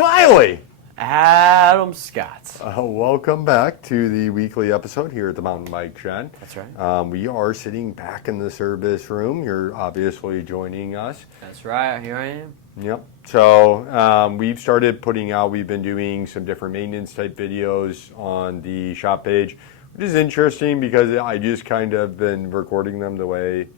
Smiley! Adam Scott. Welcome back to the weekly episode here at the Mountain Bike Shed. That's right. We are sitting back in the service room. You're obviously joining us. That's right. Here I am. Yep. So we've been doing some different maintenance type videos on the shop page, which is interesting because I just kind of been recording them the way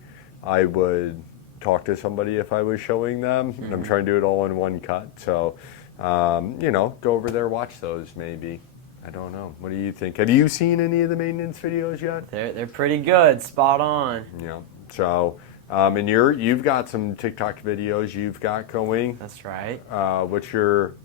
I would talk to somebody if I was showing them. Mm-hmm. I'm trying to do it all in one cut. So, go over there, watch those maybe. I don't know. What do you think? Have you seen any of the maintenance videos yet? They're pretty good. Spot on. Yeah. So, and you've got some TikTok videos you've got going. That's right. What's your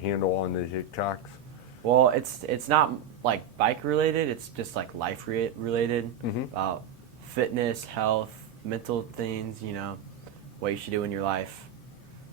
handle on the TikToks? Well, it's not like bike related. It's just like life related. Mm-hmm. Fitness, health, mental things. What you should do in your life.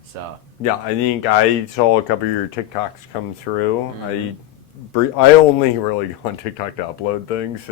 So. Yeah, I think I saw a couple of your TikToks come through. Mm-hmm. I only really go on TikTok to upload things,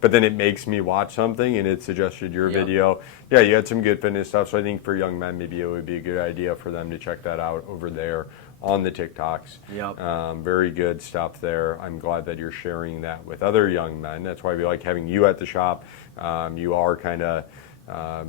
but then it makes me watch something, and it suggested your video. Yeah, you had some good fitness stuff, so I think for young men, maybe it would be a good idea for them to check that out over there on the TikToks. Yep. Very good stuff there. I'm glad that you're sharing that with other young men. That's why we like having you at the shop. You are kind of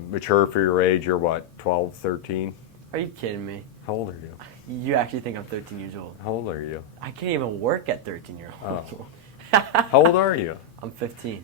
mature for your age. You're what, 12, 13? Are you kidding me? How old are you? You actually think I'm 13 years old. How old are you? I can't even work at 13 years old. Oh. How old are you? I'm 15.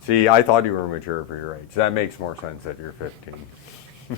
See, I thought you were mature for your age. That makes more sense that you're 15.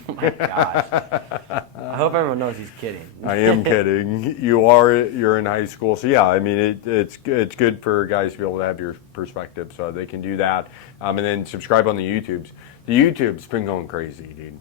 Oh my gosh. I hope everyone knows he's kidding. I am kidding. You're in high school. So yeah, I mean, it's good for guys to be able to have your perspective, so they can do that. And then subscribe on the YouTubes. The YouTube's been going crazy, dude.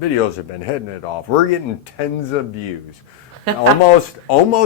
Videos have been hitting it off. We're getting tens of views, almost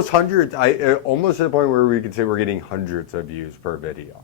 hundreds. Almost to the point where we could say we're getting hundreds of views per video.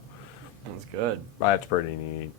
That's good. That's pretty neat.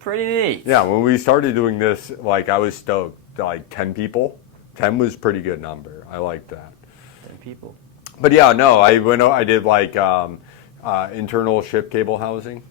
Pretty neat. Yeah, when we started doing this, I was stoked. 10 people. 10 was a pretty good number. I liked that. 10 people. But yeah, no, I did internal shift cable housing.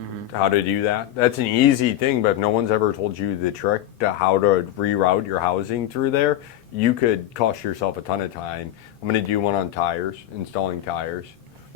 Mm-hmm. How to do that. That's an easy thing, but if no one's ever told you the trick to how to reroute your housing through there, you could cost yourself a ton of time. I'm going to do one on tires, installing tires.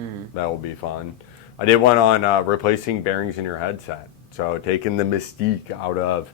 Mm-hmm. That will be fun. I did one on replacing bearings in your headset. So taking the mystique out of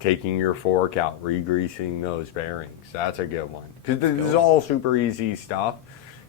taking your fork out, re-greasing those bearings. That's a good one. Because this is all super easy stuff.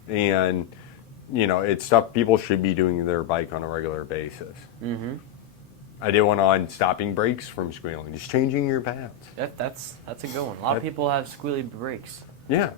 And it's stuff people should be doing to their bike on a regular basis. Mm-hmm. I did one on stopping brakes from squealing, just changing your pads. That's a good one. A lot of people have squealy brakes. Yeah,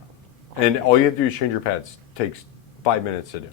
and all you have to do is change your pads. Takes 5 minutes to do.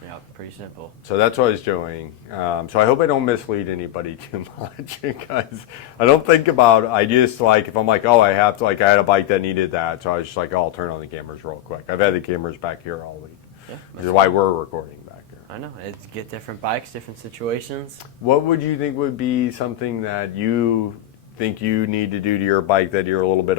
Yeah, pretty simple. So that's what I was doing. So I hope I don't mislead anybody too much because I don't think about it. I just if I'm I have to I had a bike that needed that, so I was just I'll turn on the cameras real quick. I've had the cameras back here all week. Yeah, this is why we're recording back here. I know. It's get different bikes, different situations. What would you think would be something that you think you need to do to your bike that you're a little bit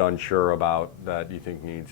unsure about that you think needs?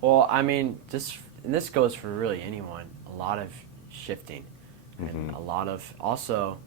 Well, I mean, and this goes for really anyone. A lot of shifting, and a lot of also.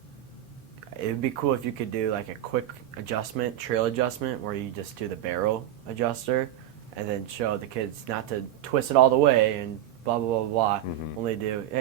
It would be cool if you could do a quick adjustment, trail adjustment, where you just do the barrel adjuster, and then show the kids not to twist it all the way and blah, blah, blah, blah. Mm-hmm. Only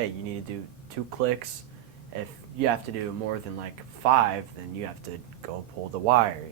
you need to do 2 clicks. If you have to do more than 5, then you have to go pull the wire,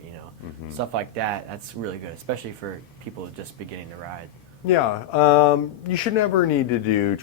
Stuff like that. That's really good, especially for people just beginning to ride. Yeah, you should never need to do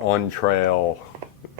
on-trail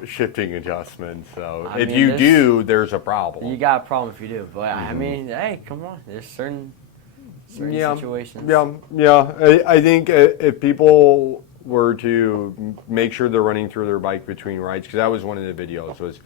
shifting adjustments. So if you do, there's a problem. You got a problem if you do. But I mean, hey, come on. There's certain situations. Yeah. I think if people were to make sure they're running through their bike between rides, because that was one of the videos, was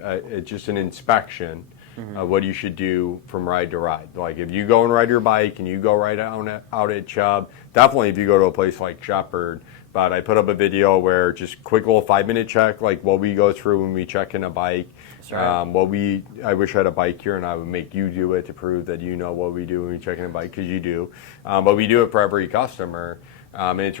just an inspection of what you should do from ride to ride. If you go and ride your bike and you go right out at Chubb, definitely if you go to a place like Shepherd. But I put up a video where just quick little 5-minute check, what we go through when we check in a bike. Right. I wish I had a bike here and I would make you do it to prove that you know what we do when we check in a bike, because you do. But we do it for every customer. And it's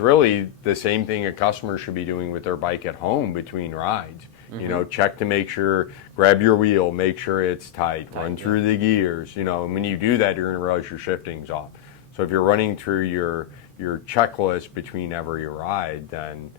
really the same thing a customer should be doing with their bike at home between rides. Mm-hmm. Check to make sure, grab your wheel, make sure it's tight, run through the gears, and when you do that, you're going to realize your shifting's off. So if you're running through your checklist between every ride, then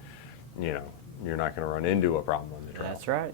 you're not going to run into a problem on the trail. That's right.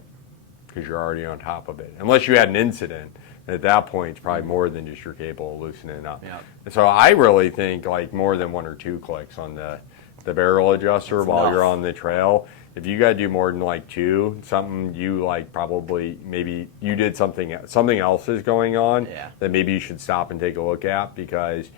Because you're already on top of it. Unless you had an incident. At that point, it's probably more than just your cable loosening up. Yep. So I really think like more than 1 or 2 clicks on the barrel adjuster That's while enough. you're on the trail. If you got to do more than like 2, something you like probably maybe you did something else is going on Yeah. that maybe you should stop and take a look at because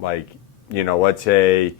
like, let's say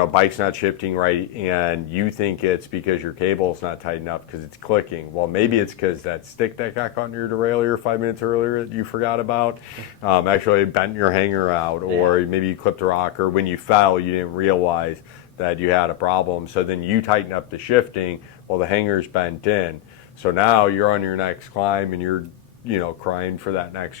bike's not shifting right and you think it's because your cable's not tight enough because it's clicking. Well, maybe it's because that stick that got caught in your derailleur 5 minutes earlier that you forgot about actually bent your hanger out, or maybe you clipped a rock, or when you fell you didn't realize that you had a problem. So then you tighten up the shifting while the hanger's bent in. So now you're on your next climb and you're crying for that next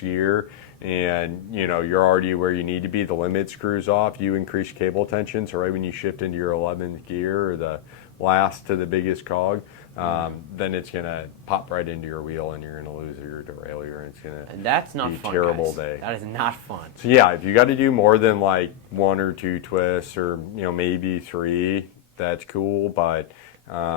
gear. And you're already where you need to be. The limit screws off. You increase cable tension, so right when you shift into your 11th gear or the last to the biggest cog, then it's gonna pop right into your wheel, and you're gonna lose your derailleur, and it's gonna that's not be a fun, terrible guys. day. That is not fun. So yeah, if you got to do more than like 1 or 2 twists, or maybe 3, that's cool. But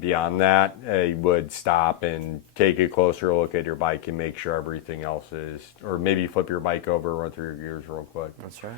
beyond that, I would stop and take a closer look at your bike and make sure everything else is, or maybe flip your bike over, run through your gears real quick. That's right.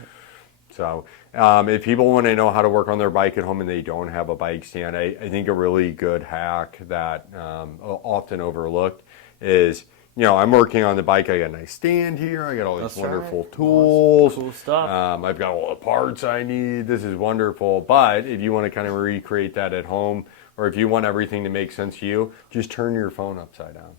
So if people want to know how to work on their bike at home and they don't have a bike stand, I think a really good hack that often overlooked is, I'm working on the bike. I got a nice stand here. I got all these That's wonderful right. tools. Cool stuff. I've got all the parts I need. This is wonderful. But if you want to kind of recreate that at home, or if you want everything to make sense to you, just turn your phone upside down.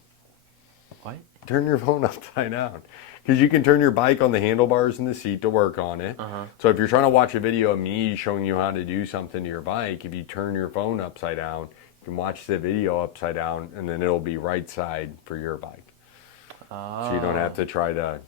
What? Turn your phone upside down. Because you can turn your bike on the handlebars in the seat to work on it. So if you're trying to watch a video of me showing you how to do something to your bike, if you turn your phone upside down, you can watch the video upside down, and then it'll be right side for your bike. So you don't have to try to,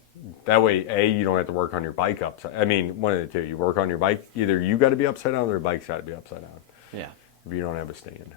that way, you don't have to work on your bike upside. I mean, one of the two. You work on your bike, either you got to be upside down or your bike's got to be upside down. Yeah. If you don't have a stand.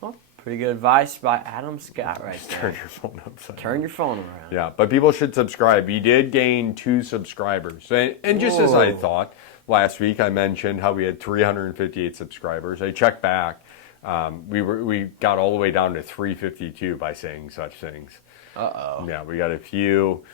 Well, pretty good advice by Adam Scott right Just there. turn your phone upside down. Turn your phone around. Yeah, but people should subscribe. We did gain 2 subscribers. And just as I thought, last week I mentioned how we had 358 subscribers. I checked back. We got all the way down to 352 by saying such things. Uh-oh. Yeah, we got a few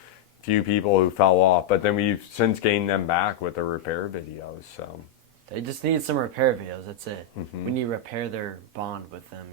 people who fell off, but then we've since gained them back with the repair videos. So They just need some repair videos. That's it. We need to repair their bond with them,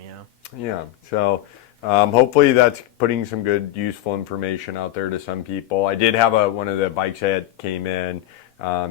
yeah, so hopefully that's putting some good, useful information out there to some people. I did have one of the bikes that came in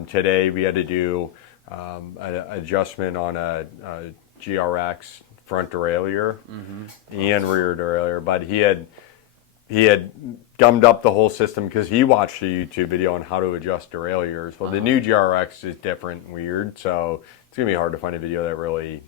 today. We had to do an adjustment on a GRX front derailleur and rear derailleur, but he had gummed up the whole system because he watched a YouTube video on how to adjust derailleurs. Well, the new GRX is different and weird, so it's going to be hard to find a video that really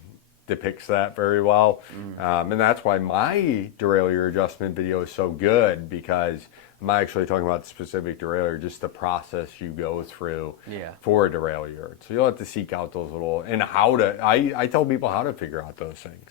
depicts that very well. And that's why my derailleur adjustment video is so good, because I'm not actually talking about the specific derailleur, just the process you go through for a derailleur. So you'll have to seek out those little, and how to, I tell people how to figure out those things.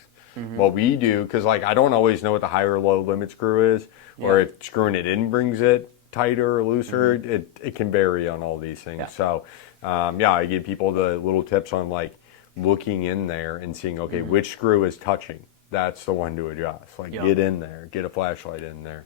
What we do, because like I don't always know what the high or low limit screw is, or if screwing it in brings it tighter or looser. It can vary on all these things. So I give people the little tips on like looking in there and seeing, okay, which screw is touching. That's the one to adjust. Like get in there, get a flashlight in there,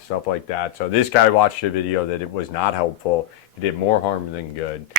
stuff like that. So this guy watched a video that it was not helpful. It did more harm than good.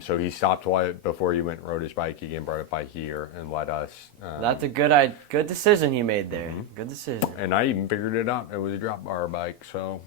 So he stopped before he went and rode his bike again, brought it by here, and let us. That's a good decision he made there. Good decision. And I even figured it out. It was a drop bar bike, so.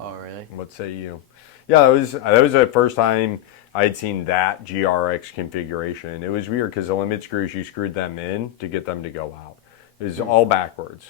Oh, really? What say you? Yeah, that was the first time I'd seen that GRX configuration. It was weird because the limit screws, you screwed them in to get them to go out. It was all backwards.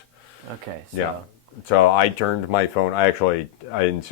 Okay, so. Yeah. So I turned my phone. I couldn't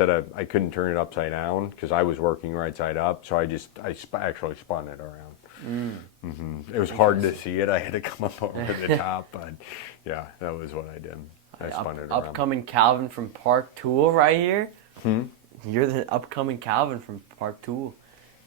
turn it upside down because I was working right side up. So I actually spun it around. It was hard to see it. I had to come up over the top, but yeah, that was what I did. I spun it around. Upcoming Calvin from Park Tool right here. You're the upcoming Calvin from Park Tool.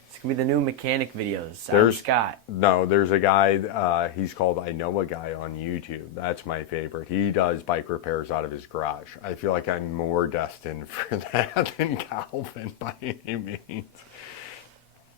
It's going to be the new mechanic videos. Adam Scott. No, there's a guy, he's called I Know a Guy on YouTube. That's my favorite. He does bike repairs out of his garage. I feel like I'm more destined for that than Calvin by any means.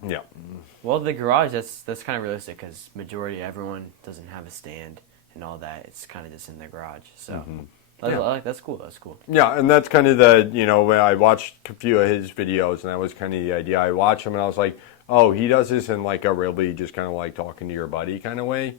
Yeah. Well, the garage, that's kind of realistic because majority everyone doesn't have a stand and all that. It's kind of just in their garage. So that's cool. That's cool. Yeah, and that's kind of when I watched a few of his videos, and that was kind of the idea. I watched him, and I was like, oh, he does this in like a really just kind of like talking to your buddy kind of way,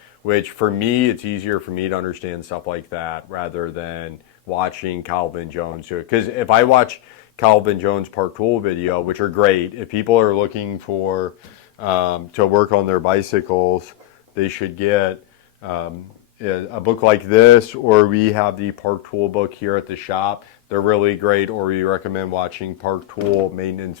which for me, it's easier for me to understand stuff like that rather than watching Calvin Jones do it. Because if I watch Calvin Jones Park Tool video, which are great, if people are looking for to work on their bicycles, they should get a book like this, or we have the Park Tool book here at the shop. They're really great, or we recommend watching Park Tool maintenance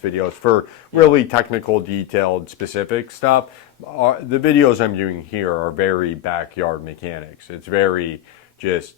videos for really technical, detailed, specific stuff. The videos I'm doing here are very backyard mechanics. It's very just,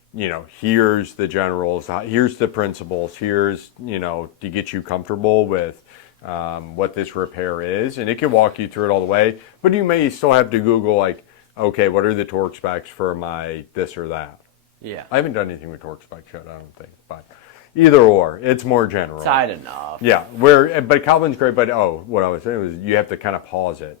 here's the generals, here's the principles, here's, to get you comfortable with what this repair is. And it can walk you through it all the way, but you may still have to Google, like, okay, what are the torque specs for my this or that? Yeah. I haven't done anything with torque specs yet, I don't think. But either or, it's more general. Tight enough. Yeah. But Calvin's great, but what I was saying was you have to kind of pause it,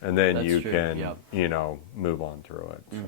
and then That's you true, can, yep. move on through it. So.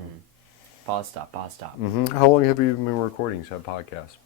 Pause, stop, pause, stop. How long have you been recording said podcast?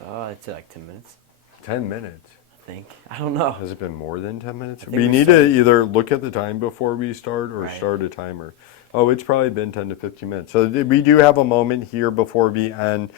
I'd say like 10 minutes, 10 minutes. I think. I don't know. Has it been more than 10 minutes? think We we need started- to either look at the time before we start or Right. start a timer. Oh, it's probably been 10 to 15 minutes. So we do have a moment here before we end.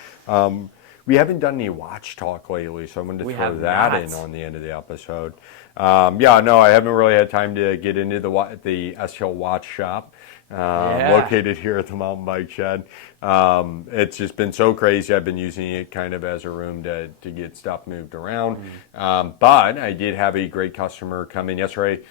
We haven't done any watch talk lately, so I'm going to We throw have that not. in on the end of the episode. I haven't really had time to get into the S Hill Watch Shop. Located here at the Mountain Bike Shed. It's just been so crazy. I've been using it kind of as a room to get stuff moved around. But I did have a great customer come in yesterday.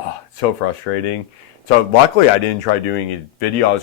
Oh, it's so frustrating. So luckily I didn't try doing a video.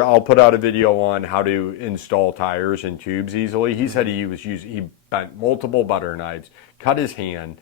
I'll put out a video on how to install tires and tubes easily. He said he bent multiple butter knives, cut his hand.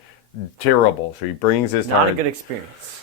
Terrible. So he brings his Not tire. a good experience.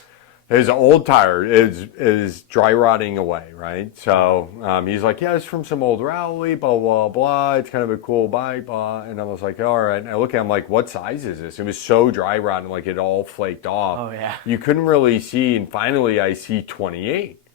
His old tire is dry rotting away, right? So he's like, yeah, it's from some old rally, blah, blah, blah. It's kind of a cool bike, blah. And I was like, all right. And I look at him like, what size is this? It was so dry rotting, like it all flaked off. Oh, yeah. You couldn't really see. And finally, I see 28.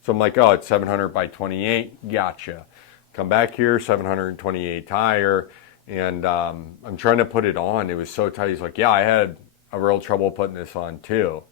So I'm like, oh, it's 700 by 28. Gotcha. Come back here, 728 tire. And I'm trying to put it on. It was so tight. He's like, yeah, I had a real trouble putting this on too.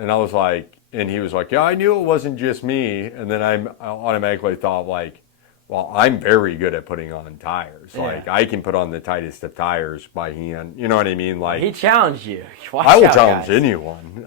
And I was like, and he was like, yeah, I knew it wasn't just me. And then I automatically thought like, well, I'm very good at putting on tires. Yeah. Like I can put on the tightest of tires by hand. You know what I mean? Like He challenged you. Watch I will out, challenge guys. anyone.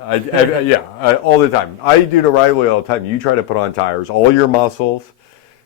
All the time. I do to Riley all the time. You try to put on tires, all your muscles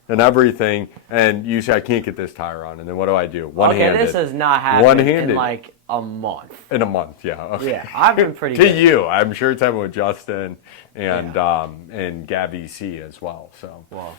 and everything, and you say, I can't get this tire on. And then what do? One-handed. Okay, this has not happened One-handed. in like a month. In a month, yeah. Okay. Yeah, I've been pretty To good. you. I'm sure it's happened with Justin and Gabby C as well. So, Well,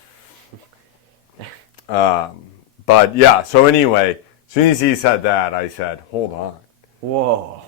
but yeah. So anyway, as soon as he said that, I said, hold on. whoa.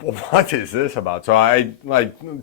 What is this about? So I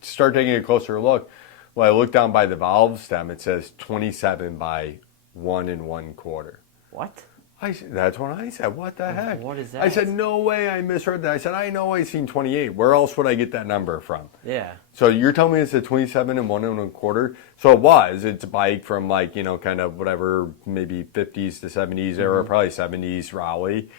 start taking a closer look. Well, I look down by the valve stem. It says 27 by 1 1/4. What? That's what I said. What the heck? What is I that? said, no way. I misheard that. I said, I know I seen 28. Where else would I get that number from? Yeah. So you're telling me it's a 27 and 1 1/4? So it was. It's a bike from kind of whatever, maybe 50s to 70s era, probably 70s rally.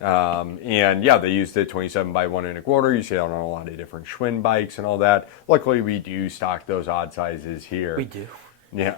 They used the 27 by 1 1/4. You see that on a lot of different Schwinn bikes and all that. Luckily, we do stock those odd sizes here. We do. Yeah.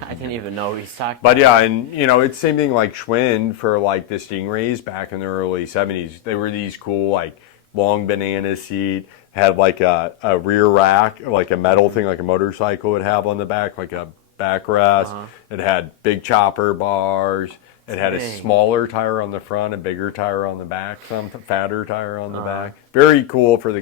I didn't even know we stocked. But yeah, and it's same thing like Schwinn for like the Stingrays back in the early 70s. They were these cool like long banana seat, had like a rear rack, like a metal thing like a motorcycle would have on the back, like a backrest. It had big chopper bars. It had a Dang. smaller tire on the front, a bigger tire on the back, some fatter tire on the back. Very cool for the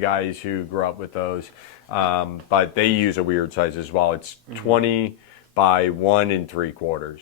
guys who grew up with those. But they use a weird size as well. It's 20 by 1 3/4.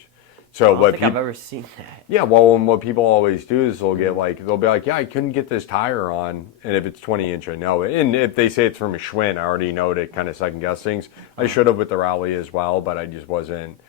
So I don't what think I've people, ever seen that. yeah, well, and what people always do is they'll be like, yeah, I couldn't get this tire on, and if it's 20 inch, I know it. And if they say it's from a Schwinn, I already know to kind of second guess things. I should have with the Rally as well, but I just wasn't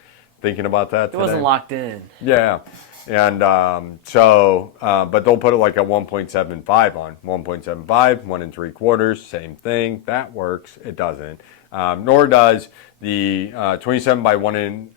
thinking about that It wasn't today. locked in. Yeah. And but they'll put it like a 1.75 on 1.75, 1 3/4, same thing. That works. It doesn't. Nor does the 27 by 1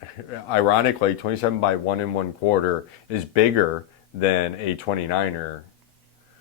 ironically, 27 by 1 1/4 is bigger than a 29er.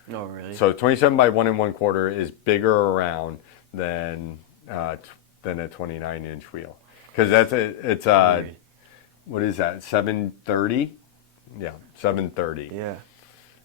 No, really. So 27 by 1 1/4 is bigger around than a 29-inch wheel. Because it's what is that, 730? Yeah, 730. Yeah.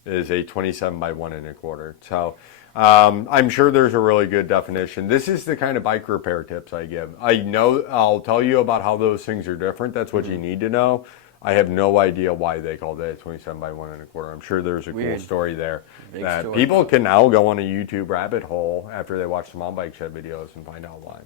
Is a 27 by 1 1/4. So I'm sure there's a really good definition. This is the kind of bike repair tips I give. I'll tell you about how those things are different. That's what you need to know. I have no idea why they called it a 27 by 1 1/4. I'm sure there's a cool Weird. story there. Big That story. people can now go on a YouTube rabbit hole after they watch the Mountain Bike Shed videos and find out why.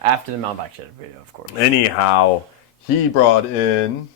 After the mountain bike shed video, of course. Anyhow, he brought in.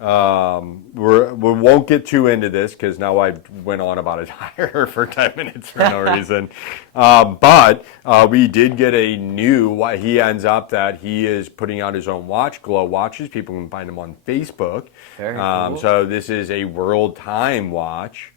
We won't get too into this because now I went on about a tire for 10 minutes for no reason. But we did get a new. He ends up that he is putting out his own watch, Glow Watches. People can find him on Facebook. Very cool. So this is a World Time watch.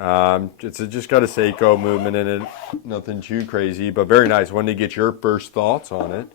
It's just got a Seiko movement in it. Nothing too crazy, but very nice. Wanted to get your first thoughts on it.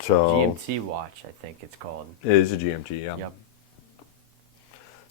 So GMT watch, I think it's called. it is a GMT, yeah. Yep.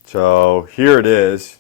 So here it is.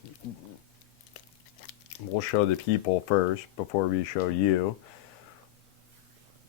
We'll show the people first before we show you.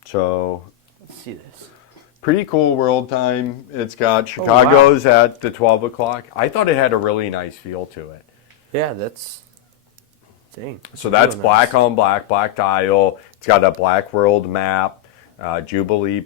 So Let's see this. pretty cool World Time. It's got Chicago's at the 12 o'clock. I thought it had a really nice feel to it. Yeah, that's. Dang. So that's real black nice. on black, black dial. It's got a black world map, Jubilee Nice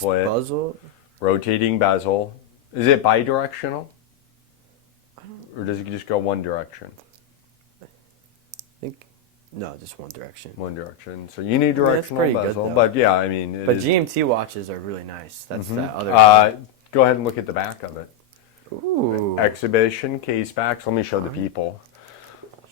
bracelet, bezel. rotating bezel. Is it bidirectional? Or does it just go one direction? I think. No, just one direction. One direction. So unidirectional that's pretty good, bezel. though. But yeah, I mean. it But is- GMT watches are really nice. That's that other. Go ahead and look at the back of it. Ooh. Exhibition case backs. Let me show the people.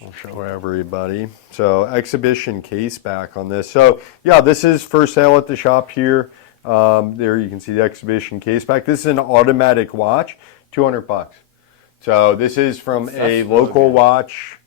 I'll show everybody. So exhibition case back on this. So yeah, this is for sale at the shop here. There you can see the exhibition case back. This is an automatic watch, $200. So this is from That's a really local good. watch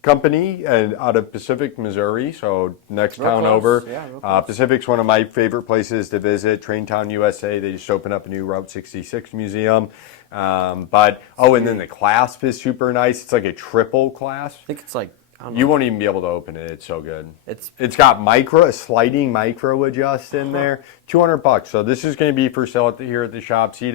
company and out of Pacific, Missouri. So next Real town close. over. Yeah, real close. Pacific's one of my favorite places to visit. Traintown, USA. They just opened up a new Route 66 museum. And then the clasp is super nice. It's like a triple clasp. I think it's like. I don't know. You won't even be able to open it. It's so good. It's got a sliding micro adjust in there. $200. So this is going to be for sale here at the shop. See it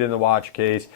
in the watch case.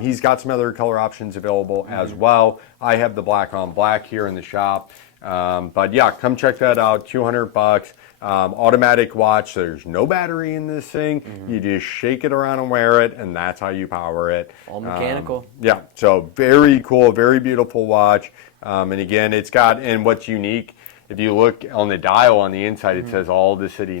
He's got some other color options available as well. I have the black on black here in the shop. But yeah, come check that out. $200. Automatic watch. There's no battery in this thing. You just shake it around and wear it, and that's how you power it. all mechanical. Yeah, so very cool, very beautiful watch. And again, it's got, and what's unique, if you look on the dial on the inside, it says all the city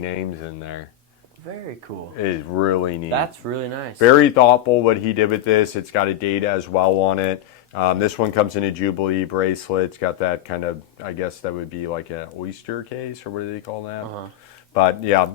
names in there. Very cool. It is really neat. That's really nice. Very thoughtful what he did with this. It's got a date as well on it. This one comes in a Jubilee bracelet. It's got that kind of, I guess that would be like an oyster case, or what do they call that? Uh-huh. But yeah,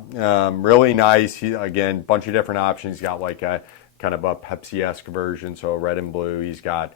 really nice. Again, bunch of different options. He's got like a kind of a Pepsi-esque version, so red and blue. He's got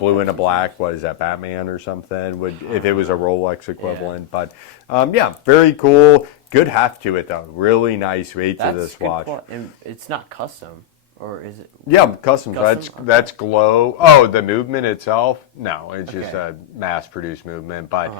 blue and a black. What is that, Batman or something? If it was a Rolex equivalent. But yeah, very cool. Good heft to it though. Really nice weight to this good watch. and it's not custom, or is it? Yeah, custom. So Custom? that's glow. Oh, the movement itself? No, it's just Okay. a mass-produced movement. But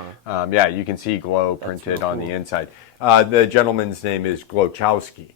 yeah, you can see glow printed real on cool. the inside. The gentleman's name is Glowchowski.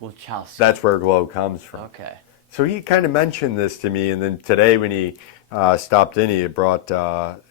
Glowchowski. That's where glow comes from. Okay. So he kind of mentioned this to me, and then today when he stopped in, he had brought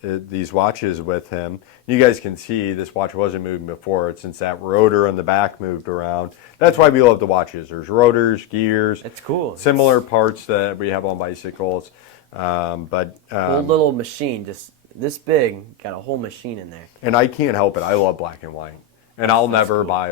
these watches with him. You guys can see this watch wasn't moving before, since that rotor on the back moved around. That's why we love the watches. There's rotors, gears, It's cool. similar parts that we have on bicycles. But Whole little machine, just this big, got a whole machine in there. and I can't help it. I love black and white, and I'll never buy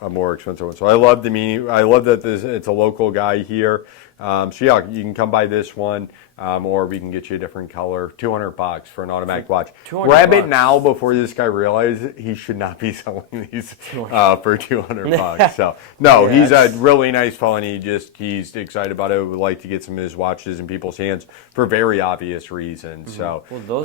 a more expensive one. So I love I love that it's a local guy here. So yeah, you can come buy this one, or we can get you a different color. $200 for an automatic watch. Grab it $200. now before this guy realizes he should not be selling these for $200. So no, Yeah, he's a that's- really nice fellow, and he's excited about it. Would like to get some of his watches in people's hands for very obvious reasons. So Well, those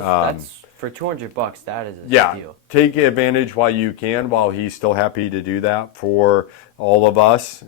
that's for $200. That is a yeah, steal. take advantage while you can, while he's still happy to do that for all of us.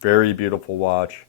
Very beautiful watch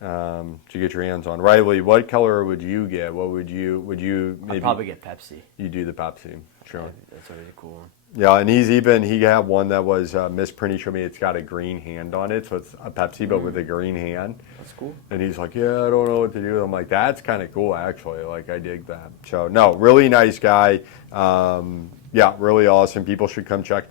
to get your hands on. Riley, what color would you get? What would you maybe? I'd probably get Pepsi. You do the Pepsi, sure. That's a really cool one. Yeah, and he had one that was Miss Prinny showed me. It's got a green hand on it, so it's a Pepsi but with a green hand. That's cool. And he's like, yeah, I don't know what to do. I'm like, that's kind of cool, actually. Like, I dig that. So, no, really nice guy. Yeah, really awesome. People should come check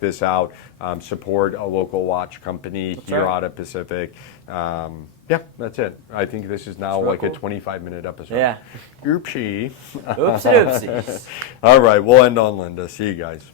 this out. Support a local watch company here right. out of Pacific. Yeah, that's it. I think this is now real like a cool. 25-minute episode. Yeah. Oopsie. Oopsie doopsies. All right, we'll end on Linda. See you guys.